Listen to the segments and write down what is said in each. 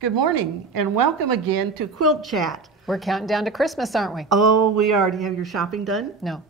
Good morning and welcome again to Quilt Chat. We're counting down to Christmas, aren't we? Oh, we are. Do you have your shopping done? No.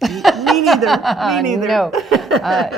Me neither. Me neither. No.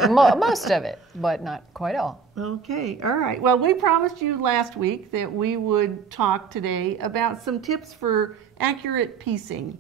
Most of it, but not quite all. Okay. All right. Well, we promised you last week that we would talk today about some tips for accurate piecing.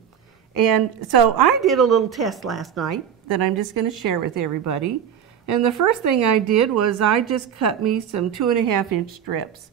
And so I did a little test last night that I'm just going to share with everybody. And the first thing I did was I just cut me some 2.5-inch strips.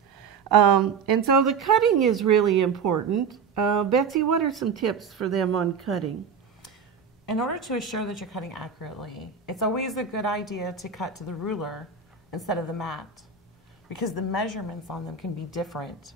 And so the cutting is really important. Betsy, what are some tips for them on cutting? In order to assure that you're cutting accurately, it's always a good idea to cut to the ruler instead of the mat, because the measurements on them can be different.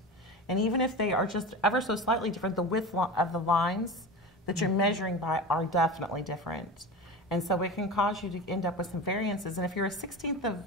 And even if they are just ever so slightly different, the width of the lines that you're measuring by are definitely different. And so it can cause you to end up with some variances. And if you're a 1/16 of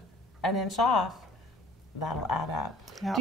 an inch off, that'll add up. Yeah,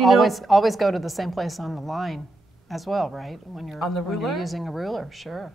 always go to the same place on the line as well, right? When you're on the ruler? When you're using a ruler, sure.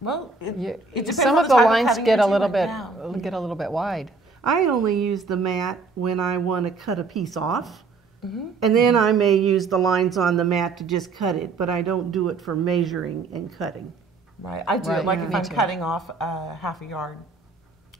Well, it depends some on of the lines get a little bit wide. I only use the mat when I want to cut a piece off. And then I may use the lines on the mat to just cut it, but I don't do it for measuring and cutting. Right, I do it like if I'm cutting off half a yard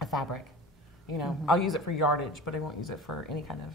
of fabric. You know, I'll use it for yardage, but I won't use it for any kind of,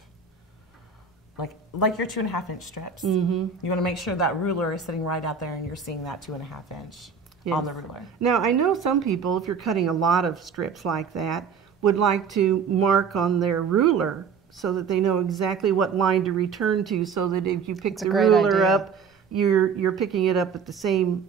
like your 2.5-inch strips. You want to make sure that ruler is sitting right out there and you're seeing that 2.5-inch on the ruler. Now, I know some people, if you're cutting a lot of strips like that, would like to mark on their ruler so that they know exactly what line to return to, so that if you pick the ruler up, you're picking it up at the same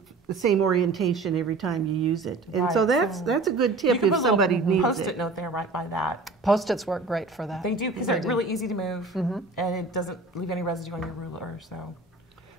orientation every time you use it. And so that's a good tip if somebody needs it. Post-it note there right by that. Post-its work great for that. They do, because they're really easy to move, and it doesn't leave any residue on your ruler.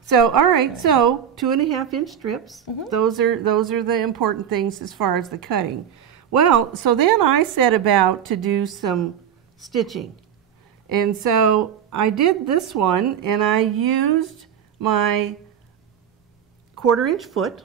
So all right, so 2.5-inch strips. Those are the important things as far as the cutting. Well, so then I set about to do some stitching. And so I did this one, and I used my 1/4-inch foot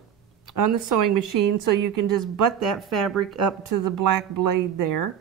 on the sewing machine, so you can just butt that fabric up to the black blade there.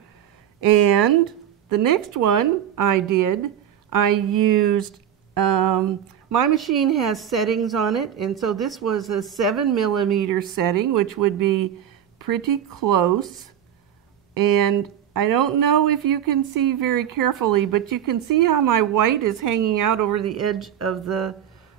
And the next one I used, my machine has settings on it, and so this was a 7mm setting, which would be pretty close. And I don't know if you can see very carefully, but you can see how my white is hanging out over the edge of the,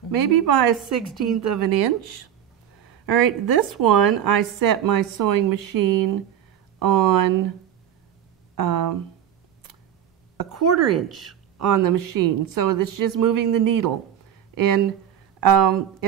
maybe by a 1/16 of an inch. All right, this one I set my sewing machine on a 1/4-inch on the machine, so it's just moving the needle. And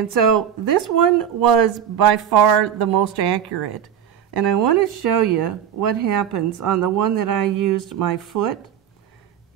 so this one was by far the most accurate. And I want to show you what happens on the one that I used my foot,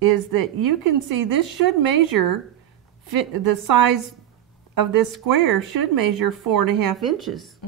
is that you can see this should measure, the size of this square should measure 4.5 inches.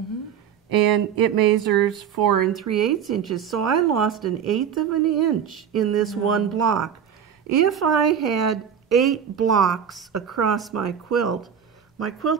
And it measures 4 3/8 inches. So I lost 1/8 of an inch in this one block. If I had 8 blocks across my quilt's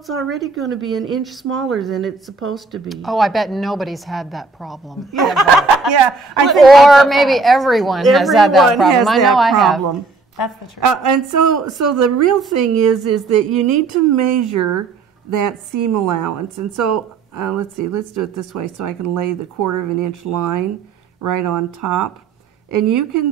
already going to be 1 inch smaller than it's supposed to be. Oh, I bet nobody's had that problem. Yeah, or maybe everyone has had that problem. I know I have. That's the truth. And so the real thing is that you need to measure that seam allowance. And so let's see, let's do it this way so I can lay the 1/4 of an inch line right on top. And you can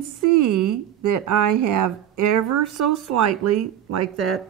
see that I have ever so slightly, like that,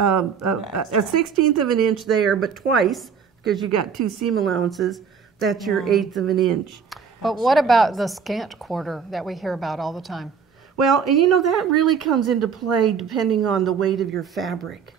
a 1/16 of an inch there, but twice, because you got 2 seam allowances, that's your 1/8 of an inch. But what about the scant quarter that we hear about all the time? Well, and you know, that really comes into play depending on the weight of your fabric.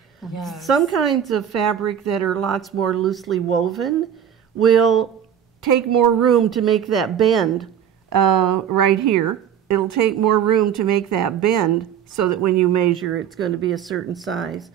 Some kinds of fabric that are lots more loosely woven will take more room to make that bend right here. It'll take more room to make that bend so that when you measure, it's going to be a certain size.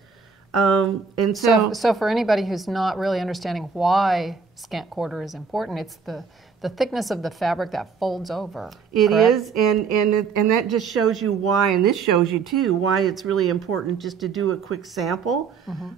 And so for anybody who's not really understanding why scant quarter is important, it's the thickness of the fabric that folds over. It is, and that just shows you why, and this shows you too why it's really important just to do a quick sample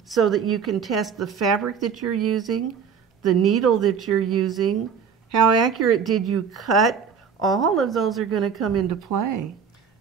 so that you can test the fabric that you're using, the needle that you're using, how accurate did you cut. All of those are going to come into play.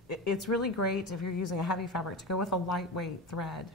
it's really great if you're using a heavy fabric to go with a lightweight thread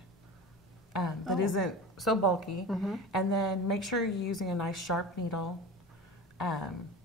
that isn't so bulky. And then make sure you're using a nice sharp needle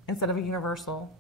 instead of a universal.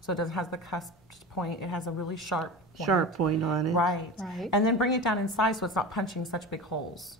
So it doesn't have the cusp point, it has a really sharp point. Sharp point on it. Right. And then bring it down in size so it's not punching such big holes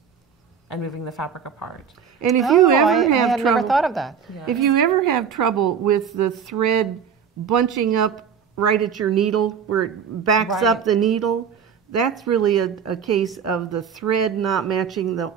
and moving the fabric apart. And if you ever I have had trouble, never thought of that. if you ever have trouble with the thread bunching up right at your needle where it backs up the needle, that's really a case of the thread not matching the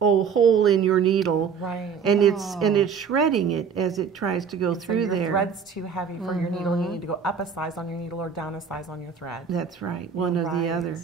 hole in your needle, and it's shredding it as it tries to go through your there. Thread's too heavy for your needle. You need to go up a size on your needle or down a size on your thread. That's right, one or the other.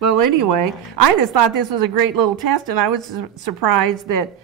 Well, anyway, I just thought this was a great little test, and I was surprised that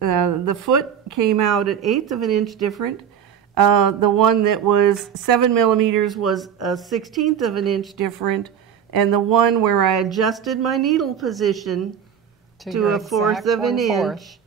the foot came out an 1/8 of an inch different. The one that was 7 millimeters was a 1/16 of an inch different, and the one where I adjusted my needle position to a 1/4 of an inch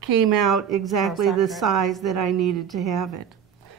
came out exactly the size that I needed to have it.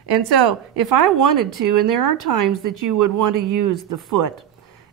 And so if I wanted to, and there are times that you would want to use the foot,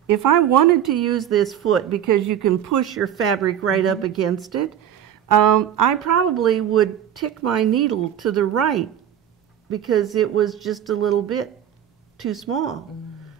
if I wanted to use this foot because you can push your fabric right up against it, I probably would tick my needle to the right because it was just a little bit too small.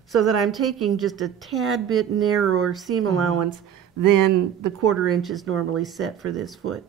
So that I'm taking just a tad bit narrower seam allowance than the 1/4 inch is normally set for this foot.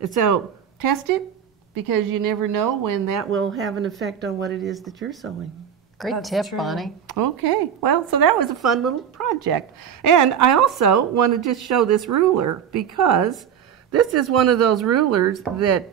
And so test it, because you never know when that will have an effect on what it is that you're sewing. Great tip, Bonnie. Okay, well, so that was a fun little project. And I also want to just show this ruler, because this is one of those rulers that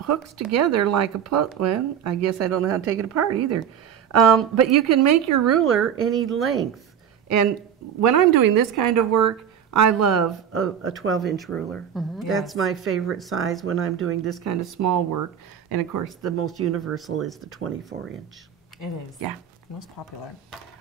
hooks together like a well, I guess I don't know how to take it apart either. But you can make your ruler any length. And when I'm doing this kind of work, I love a 12-inch ruler. That's my favorite size when I'm doing this kind of small work. And of course, the most universal is the 24-inch. It is. Yeah. Most popular.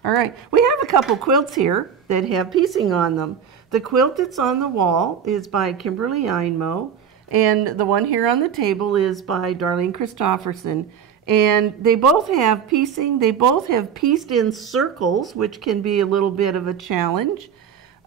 All right. We have a couple quilts here that have piecing on them. The quilt that's on the wall is by Kimberly Einmo, and the one here on the table is by Darlene Christopherson. And they both have piecing. They both have pieced in circles, which can be a little bit of a challenge.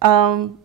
And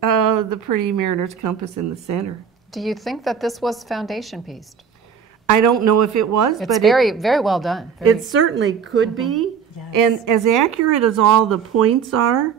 the pretty mariner's compass in the center. Do you think that this was foundation pieced? I don't know if it was, It's but very well done. it certainly could be. Yes. And as accurate as all the points are,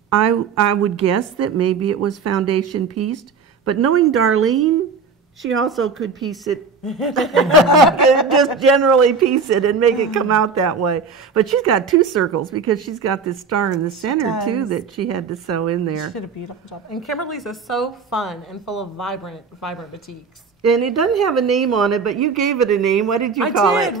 I would guess that maybe it was foundation pieced. But knowing Darlene, she also could piece it, just generally piece it and make it come out that way. But she's got 2 circles because she's got this star in the center too that she had to sew in there. She did a beautiful job. And Kimberly's is so fun and full of vibrant batiks. And it doesn't have a name on it, but you gave it a name. What did you call it? I did.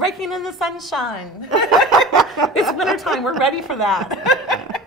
Raking in the Sunshine. It's wintertime. We're ready for that.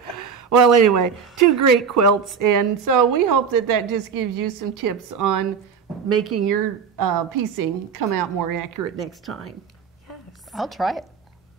Well, anyway, 2 great quilts. And so we hope that that just gives you some tips on making your piecing come out more accurate next time. Yes. I'll try it.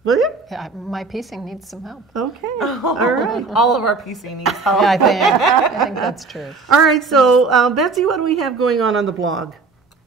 Will you? Yeah, my piecing needs some help. Okay. All right. All of our piecing needs help. Yeah, I think that's true. All right. So, Betsy, what do we have going on the blog?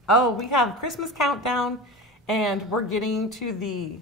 Oh, we have Christmas Countdown, and we're getting to the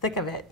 thick of it.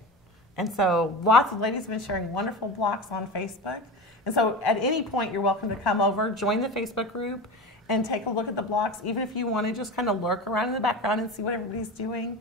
And so lots of ladies have been sharing wonderful blocks on Facebook. And so at any point, you're welcome to come over, join the Facebook group, and take a look at the blocks, even if you want to just kind of lurk around in the background and see what everybody's doing.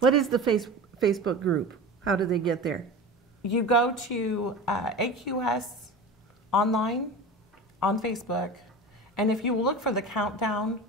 What is the Facebook group? How do they get there? You go to AQS online on Facebook, and if you look for the countdown,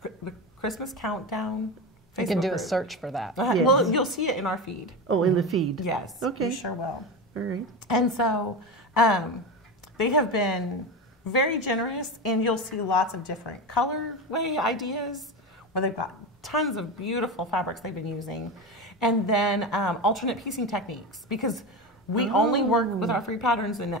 the Christmas Countdown Facebook You can do group. a search for that. Yes. Well, you'll see it in our feed. Oh, in the feed. Yes, Okay. you sure will. All right. And so they have been very generous, and you'll see lots of different colorway ideas where they've got tons of beautiful fabrics they've been using. And then alternate piecing techniques, because we only work with our 3 patterns in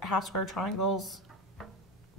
half square triangles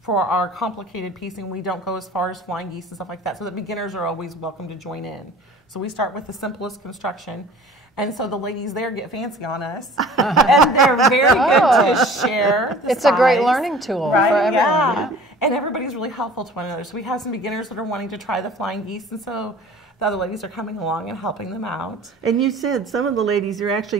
for our complicated piecing. We don't go as far as flying geese and stuff like that, so the beginners are always welcome to join in. So we start with the simplest construction. And so the ladies there get fancy on us, and they're very good to share the It's a great size, learning tool right? for everyone. Yeah. And everybody's really helpful to one another. So we have some beginners that are wanting to try the flying geese, and so the other ladies are coming along and helping them out. And you said some of the ladies are actually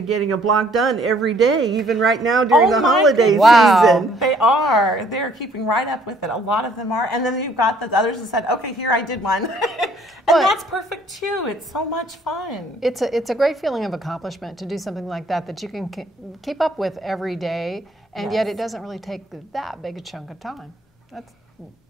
getting a block done every day, even right now during the holiday goodness. Wow. season. They are. They're keeping right up with it. A lot of them are. And then you've got the others that said, okay, here, I did one. And that's perfect too. It's so much fun. It's a great feeling of accomplishment to do something like that you can keep up with every day, and yet it doesn't really take that big a chunk of time.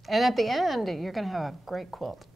And at the end, you're going to have a great quilt.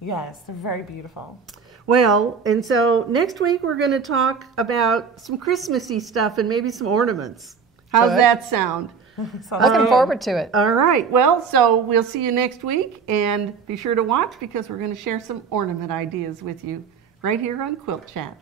Yes, they're very beautiful. Well, and so next week we're going to talk about some Christmassy stuff and maybe some ornaments. How's that sound? Looking forward to it. All right. Well, so we'll see you next week, and be sure to watch because we're going to share some ornament ideas with you right here on Quilt Chat.